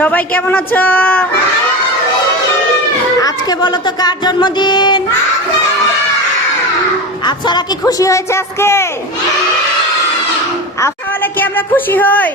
সবাই কেমন আছো? আজকে বলো তো কার জন্মদিন? আপনারা কি খুশি হয়েছে আজকে? আপনারা কি আমরা খুশি হই?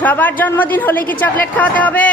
সবার জন্মদিন হলে কি চকলেট খাওয়াতে হবে?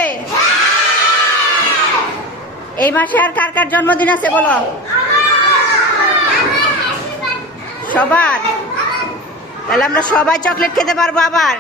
এই মাসে আর কার কার জন্মদিন আছে বলো? সবার। তাহলে আমরা সবাই চকলেট খেতে পারবো আবার।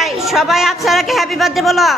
এই সবাই আপনারাকে হ্যাপি বার্থডে বলো।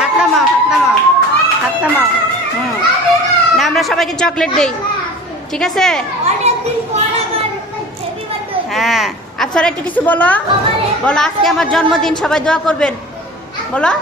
হাত নামাও, হাত নামাও, হাত নামাও। না আমরা সবাইকে চকলেট দেই, ঠিক আছে? হ্যাঁ, আপনারা একটু কিছু বলো। বলো আজকে আমার জন্মদিন, সবাই দোয়া করবেন। বলো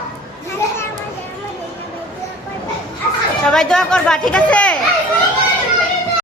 সবাই দোয়া করবা, ঠিক আছে?